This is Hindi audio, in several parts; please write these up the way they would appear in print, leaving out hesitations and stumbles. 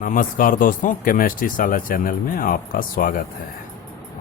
नमस्कार दोस्तों, केमिस्ट्री साला चैनल में आपका स्वागत है।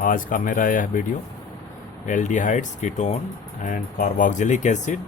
आज का मेरा यह video aldehydes, ketone and carboxylic acid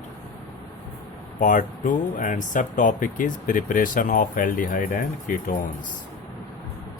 part 2 and subtopic is preparation of aldehyde and ketones.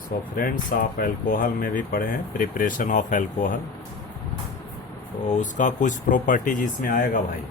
So friends, आप अल्कोहल में भी पढ़े हैं प्रिपरेशन ऑफ अल्कोहल, तो उसका कुछ प्रॉपर्टीज इसमें आएगा भाई।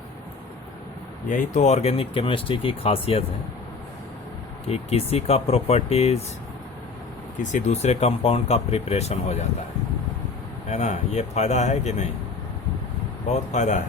यही तो ऑर्गेनिक केमिस्ट्री की खासियत है कि किसी का प्रॉपर्टीज किसी दूसरे कंपाउंड का प्रिपरेशन हो जाता है ना। ये फ़ायदा है कि नहीं? बहुत फ़ायदा है।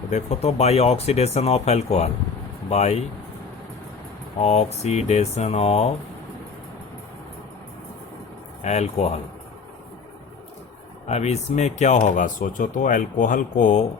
तो देखो, तो by oxidation of alcohol, by oxidation of alcohol. अब इसमें क्या होगा सोचो तो, अल्कोहल को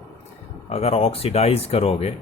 अगर ऑक्सीडाइज करोगे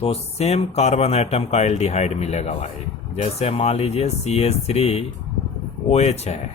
तो सेम कार्बन एटम का एल्डिहाइड मिलेगा भाई। जैसे मान लीजिए CH3OH है,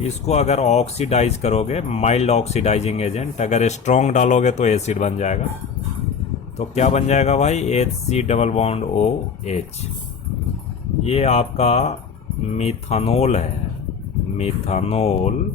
इसको अगर ऑक्सीडाइज करोगे, माइल्ड ऑक्सीडाइजिंग एजेंट, अगर स्ट्रॉन्ग डालोगे तो एसिड बन जाएगा। तो क्या बन जाएगा भाई? HC+OH। ये आपका मिथानोल है, मिथानोल।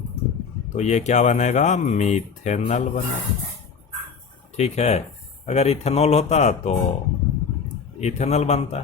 तो ये क्या बनेगा? मिथेनल बनेगा। ठीक है। अगर इथेनॉल होता तो इथेनॉल बनता।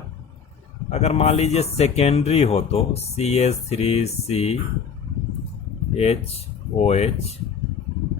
अगर मान लीजिए सेकेंडरी हो तो CH3CHOH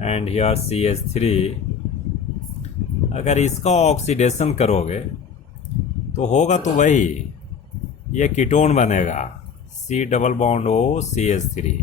एंड हियर CH3, अगर इसका ऑक्सीडेशन करोगे तो होगा तो वही, ये कीटोन बनेगा, C+OCH3।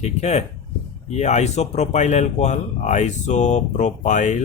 ठीक है। ये आइसोप्रोपाइल अल्कोहल, आइसोप्रोपाइल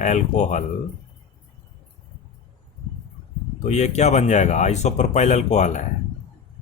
अल्कोहल, तो ये क्या बन जाएगा? आइसोप्रोपाइल अल्कोहल है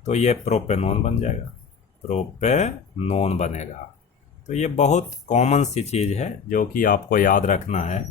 तो ये प्रोपेनोन बन जाएगा, प्रोपेनोन बनेगा। तो ये बहुत कॉमन सी चीज़ है जो कि आपको याद रखना है।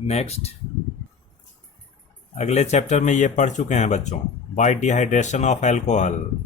नेक्स्ट, अगले चैप्टर में ये पढ़ चुके हैं बच्चों, बाय डिहाइड्रेशन ऑफ अल्कोहल।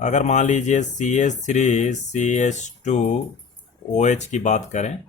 अगर मान लीजिए CH3CH2OH की बात करें,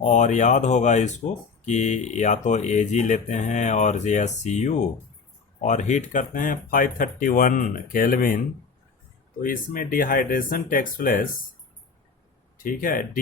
और याद होगा इसको कि या तो Ag लेते हैं और या Cu और हीट करते हैं 531 केल्विन, तो इसमें डिहाइड्रेशन टेक्स प्लेस। ठीक है।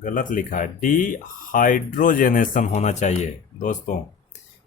गलत लिखा है, डिहाइड्रोजनेशन होना चाहिए दोस्तों।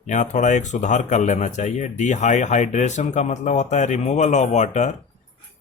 यहाँ थोड़ा एक सुधार कर लेना चाहिए। डिहाइड्रेशन का मतलब होता है removal of water,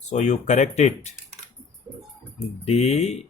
so you correct it, dehydrogenation.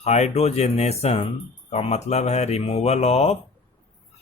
Hydrogenation का मतलब है रिमूवल ऑफ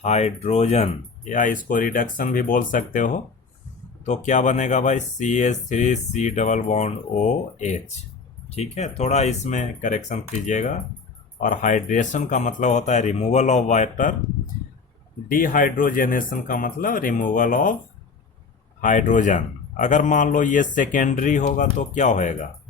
हाइड्रोजन, या इसको रिडक्शन भी बोल सकते हो। तो क्या बनेगा भाई? CH3C+OH। ठीक है, थोड़ा इसमें करेक्शन कीजिएगा। और हाइड्रेशन का मतलब होता है रिमूवल ऑफ वाटर, डिहाइड्रोजनेशन का मतलब रिमूवल ऑफ हाइड्रोजन। अगर मान लो ये सेकेंडरी होगा तो क्या होएगा?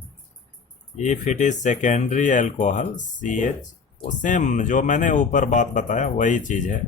If it is secondary alcohol CH, वो सेम जो मैंने ऊपर बात बताया वही चीज़ है,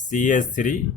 CH3,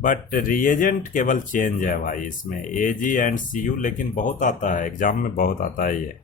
बट रिएजेंट केवल चेंज है भाई इसमें, Ag एंड Cu, लेकिन बहुत आता है एग्जाम में, बहुत आता है ये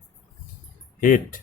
हीट।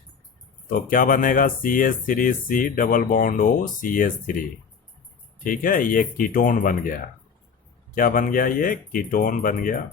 तो क्या बनेगा? CH3C+OCH3। ठीक है, ये कीटोन बन गया। क्या बन गया? ये कीटोन बन गया।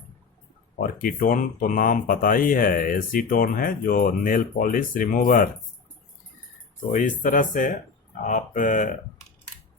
और कीटोन तो नाम पता ही है, एसीटोन है जो नेल पॉलिश रिमूवर। तो इस तरह से आप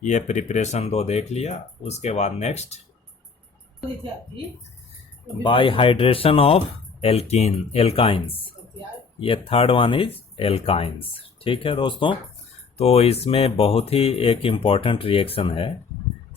ये प्रिपरेशन दो देख लिया। उसके बाद next, bye hydration of alkynes, ये थर्ड वन इज एल्काइंस। ठीक है दोस्तों, तो इसमें बहुत ही एक इम्पॉर्टेंट रिएक्शन है,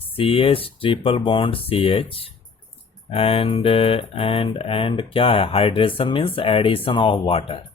CH3+CH एंड क्या है? Hydration means addition of water.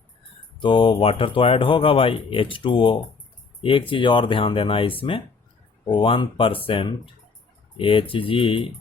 तो वाटर तो ऐड होगा भाई, H2O। एक चीज़ और ध्यान देना है इसमें, 1% Hg++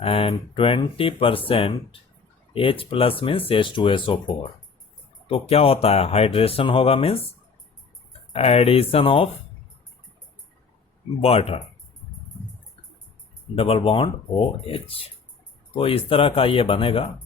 and 20% H+ means H2SO4। तो क्या होता है? हाइड्रेशन होगा means addition of water, double bond OH। तो इस तरह का ये बनेगा।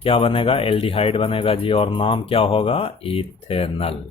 क्या बनेगा, एल्डिहाइड बनेगा जी, और नाम क्या होगा, इथेनल।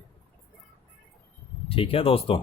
ठीक है दोस्तों।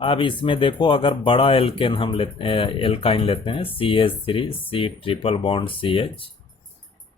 अब इसमें देखो, अगर बड़ा एल्केन हम लेते हैं, एल्काइन लेते हैं, CH3 C triple bond CH,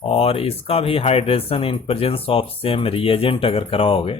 और इसका भी hydration in presence of same reagent अगर कराओगे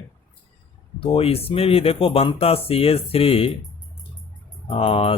तो इसमें भी देखो बनता CH3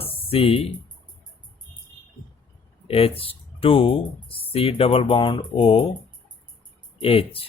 C H2 C double bond O H।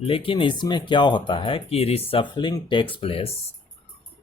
लेकिन इसमें क्या होता है कि रिसफलिंग टेक्स प्लेस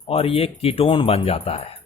और ये कीटोन बन जाता है।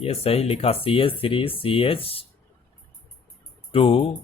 ये सही लिखा, CH3 CH2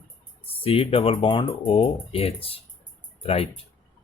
C double bond OH, right,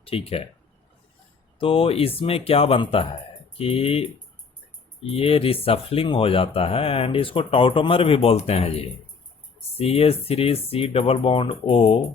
ठीक है। तो इसमें क्या बनता है कि ये रिसफलिंग हो जाता है, एंड इसको टॉटोमर भी बोलते हैं जी। CH3 C double bond O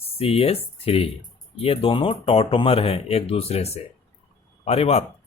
CH3, ये दोनों टॉटोमर हैं एक दूसरे से। अरे बात,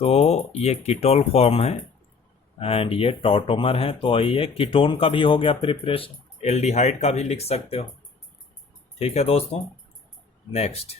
तो ये कीटोल फॉर्म है एंड ये टॉटोमर है, तो ये कीटोन का भी हो गया प्रिपरेशन, एल्डिहाइड का भी लिख सकते हो। ठीक है दोस्तों। Next,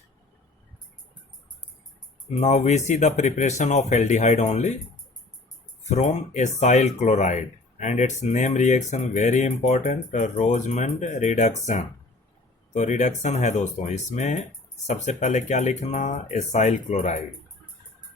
now we see the preparation of aldehyde only from acyl chloride and its name reaction very important, Rosemond reduction। तो रिडक्शन है दोस्तों, इसमें सबसे पहले क्या लिखना, एसाइल क्लोराइड।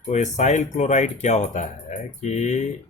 तो एसाइल क्लोराइड क्या होता है कि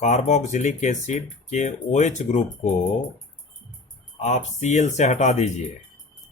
कार्बोक्सिलिक एसिड के OH ग्रुप को आप Cl से हटा दीजिए,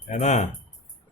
है ना।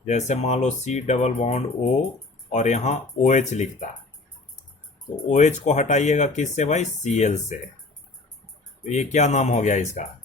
जैसे मान लो C डबल बॉन्ड O और यहाँ OH लिखता है, तो OH को हटाइएगा किससे भाई, Cl से। तो ये क्या नाम हो गया इसका,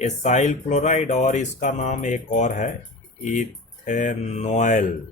एसाइल क्लोराइड, और इसका नाम एक और है इथेनॉल,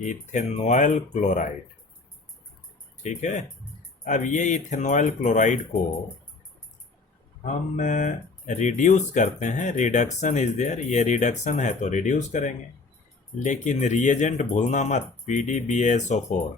इथेनॉल क्लोराइड। ठीक है। अब ये इथेनॉल क्लोराइड को हम रिड्यूस करते हैं, रिडक्शन इज देयर, ये रिडक्शन है तो रिड्यूस करेंगे, लेकिन रिएजेंट भूलना मत, PDBSO4,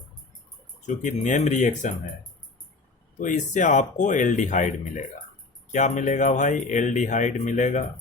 चूँकि नेम रिएक्शन है तो इससे आपको एल्डिहाइड मिलेगा। क्या मिलेगा भाई, एल्डिहाइड मिलेगा,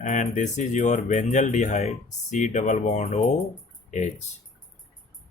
and this is your benzaldehyde C double bond OH।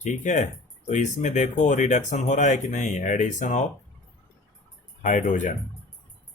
ठीक है। तो इसमें देखो रिडक्शन हो रहा है कि नहीं, addition of hydrogen,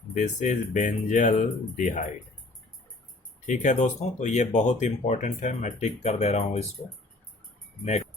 this is benzaldehyde. ठीक है दोस्तों, तो ये बहुत इंपॉर्टेंट है, मैं टिक कर दे रहा हूँ इसको। Next,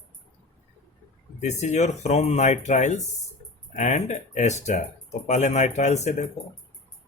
this is your from nitriles and ester. तो पहले नाइट्राइल से देखो,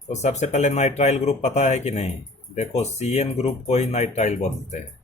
तो सबसे पहले नाइट्राइल ग्रुप पता है कि नहीं, देखो CN ग्रुप को ही नाइट्राइल बोलते हैं।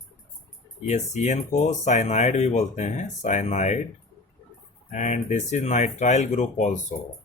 ये CN को साइनाइड भी बोलते हैं, cyanide, and this is nitrile group also.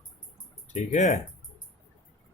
ठीक है।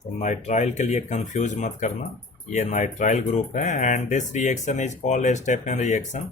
तो नाइट्राइल के लिए कंफ्यूज मत करना, ये नाइट्राइल ग्रुप है, and this reaction is called Stephen reaction.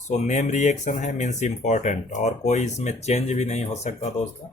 So name reaction है, मीन्स इम्पॉर्टेंट, और कोई इसमें चेंज भी नहीं हो सकता दोस्तों।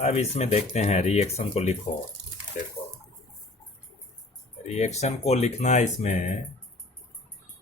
अब इसमें देखते हैं, रिएक्शन को लिखो। देखो रिएक्शन को लिखना इसमें,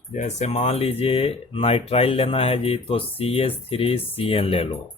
जैसे मान लीजिए नाइट्राइल लेना है जी, तो CH3CN ले लो।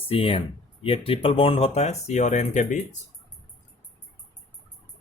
CN ये ट्रिपल बॉन्ड होता है C और N के बीच,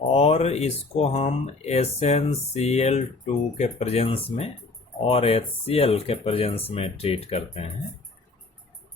और इसको हम SnCl2 के प्रेजेंस में और HCl के प्रेजेंस में ट्रीट करते हैं।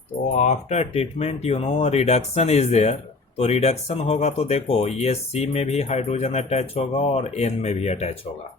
तो after treatment you know reduction is there, तो रिडक्शन होगा तो देखो ये C में भी हाइड्रोजन अटैच होगा और N में भी अटैच होगा,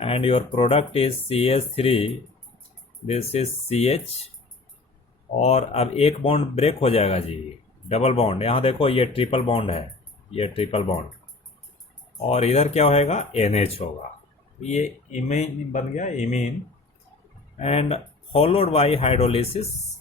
and your product is CH3, this is CH, और अब एक बॉन्ड ब्रेक हो जाएगा जी, डबल बॉन्ड। यहाँ देखो ये ट्रिपल बॉन्ड है, ये ट्रिपल बॉन्ड, और इधर क्या होएगा, NH होगा, ये इमीन बन गया, imine, and followed by hydrolysis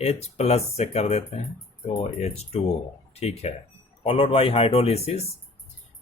H plus से कर देते हैं, तो H2O। ठीक है, फॉलोड बाई हाइड्रोलिसिस।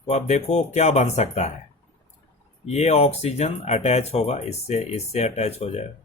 तो अब देखो क्या बन सकता है, ये ऑक्सीजन अटैच होगा, इससे अटैच हो जाएगा,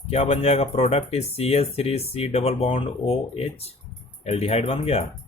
क्या बन जाएगा, product is CH3C double bond OH, aldehyde बन गया,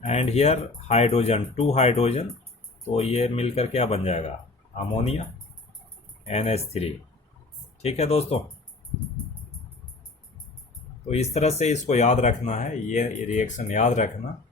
एंड हियर हाइड्रोजन, 2 हाइड्रोजन, तो ये मिलकर क्या बन जाएगा, अमोनिया, NH3। ठीक है दोस्तों। तो इस तरह से इसको याद रखना है, ये रिएक्शन याद रखना।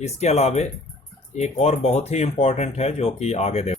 इसके अलावे एक और बहुत ही इम्पोर्टेंट है जो कि आगे देख,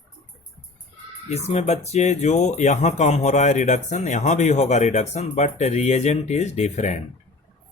इसमें बच्चे जो यहाँ काम हो रहा है रिडक्शन, यहाँ भी होगा reduction, but reagent is different.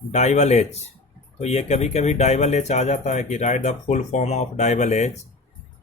Diavel H, तो ये कभी कभी डाइवल एच आ जाता है कि right the full form of Diavel H.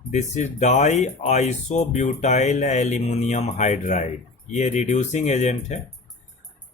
This is die isobutyl aluminium hydride, ये रिड्यूसिंग एजेंट है।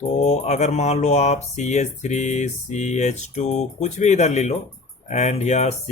तो अगर मान लो आप CH3 CH2 कुछ भी इधर ले लो, एंड यहाँ C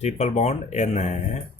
ट्रिपल बॉन्ड N है,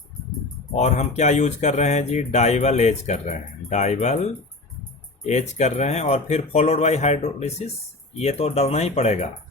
और हम क्या यूज कर रहे हैं जी, डाइवल एच कर रहे हैं, डाइवल एच कर रहे हैं, और फिर फॉलोड बाई हाइड्रोलिसिस, ये तो डालना ही पड़ेगा।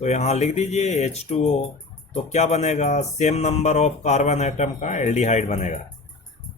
तो यहाँ लिख दीजिए H2O, तो क्या बनेगा, same number of carbon atom का एल्डिहाइड बनेगा।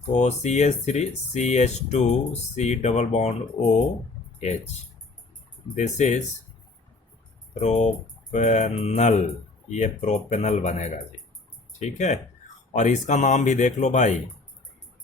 तो CH3 CH2 C double bond OH, this is propanal, ये प्रोपेनल बनेगा जी, ठीक है। और इसका नाम भी देख लो भाई,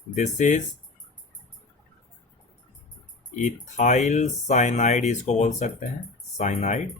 दिस इज इथाइल साइनाइड, इसको बोल सकते हैं साइनाइड,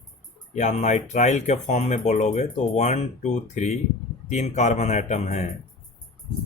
या नाइट्राइल के फॉर्म में बोलोगे तो 1 2 3 3 कार्बन एटम हैं,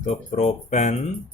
तो प्रोपेन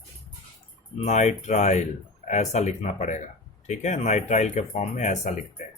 नाइट्राइल ऐसा लिखना पड़ेगा, ठीक है। नाइट्राइल के फॉर्म में ऐसा लिखते हैं,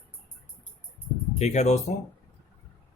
ठीक है दोस्तों।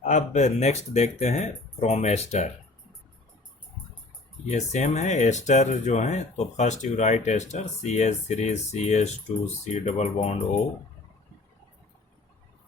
अब नेक्स्ट देखते हैं फ्रॉम एस्टर, ये सेम है एस्टर जो है। तो first you write ester CH3 CH2 C double bond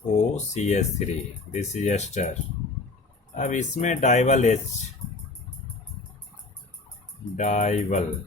O CH3, this is ester. अब इसमें DIBAL H, DIBAL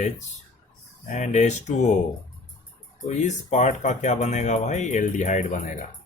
H and H2O, तो इस पार्ट का क्या बनेगा भाई, एल्डिहाइड बनेगा,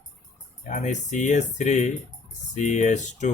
यानी CH3 CH2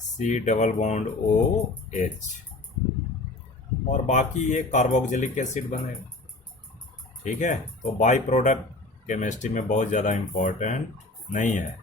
C double bond OH, और बाकी ये कार्बोक्सिलिक एसिड बनेगा, ठीक है। तो बाई प्रोडक्ट केमिस्ट्री में बहुत ज़्यादा इम्पोर्टेंट नहीं है,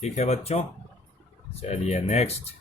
ठीक है बच्चों। चलिए next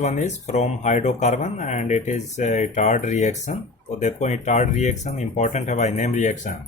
one is from hydrocarbon and it is Etard reaction. तो देखो इटार्ड रिएक्शन इंपॉर्टेंट है भाई, नेम रिएक्शन।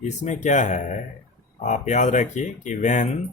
इसमें क्या है आप याद रखिए कि when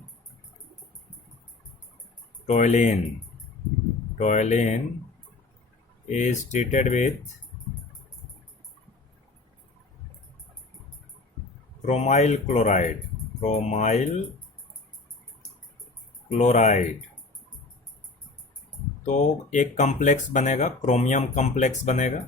toluene is treated with chromyl chloride, तो एक कम्प्लेक्स बनेगा, क्रोमियम कम्प्लेक्स बनेगा,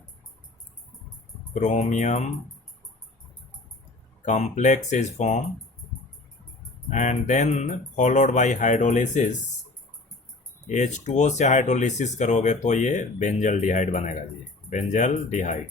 chromium complex is form and then followed by hydrolysis. H2O से हाइड्रोलिसिस करोगे तो ये बेंजल डिहाइड बनेगा जी, बेंजल डिहाइड,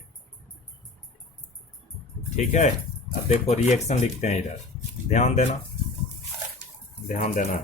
ठीक है। अब देखो रिएक्शन लिखते हैं इधर, ध्यान देना,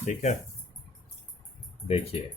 ठीक है। देखिए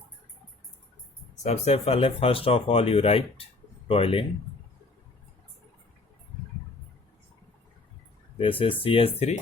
सबसे पहले first of all you write toluene, this is CH3,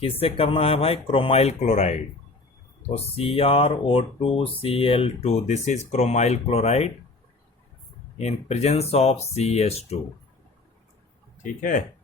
किससे करना है भाई, क्रोमाइल क्लोराइड, तो CrO2Cl2, this is chromyl chloride in presence of CH2, ठीक है।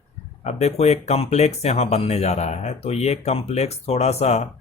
अब देखो एक कम्प्लेक्स यहाँ बनने जा रहा है, तो ये कम्प्लेक्स थोड़ा सा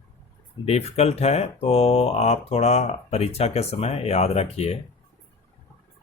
डिफ़िकल्ट है, तो आप थोड़ा परीक्षा के समय याद रखिए।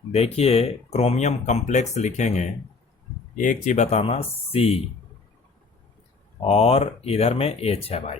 देखिए क्रोमियम कम्प्लेक्स लिखेंगे, एक चीज़ बताना C और इधर में H है भाई,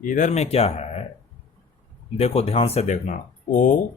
इधर में क्या है देखो ध्यान से देखना, O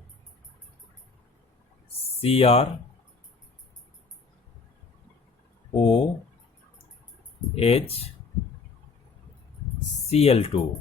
Cr O H Cl2,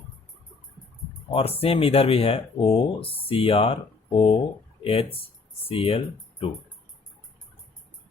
और सेम इधर भी है O Cr O H Cl2,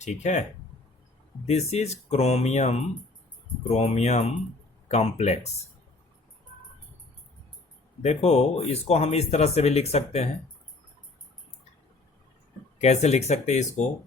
ठीक है। This is chromium complex. देखो इसको हम इस तरह से भी लिख सकते हैं, कैसे लिख सकते हैं इसको,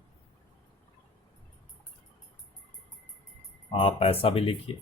आप ऐसा भी लिखिए,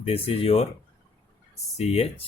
this is your CH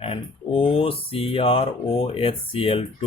and OCrOHCl2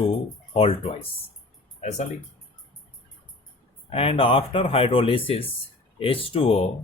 whole twice, ऐसा लिखिए। एंड आफ्टर हाइड्रोलिसिस H2O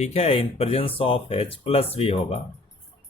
ठीक है, in presence of H plus भी होगा,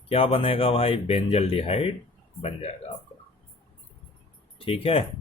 क्या बनेगा भाई, बेंजल्डिहाइड बन जाएगा आपका। ठीक है,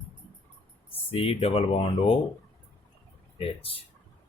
C double bond O H,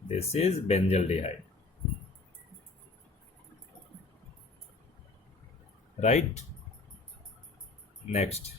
this is benzaldehyde, right. Next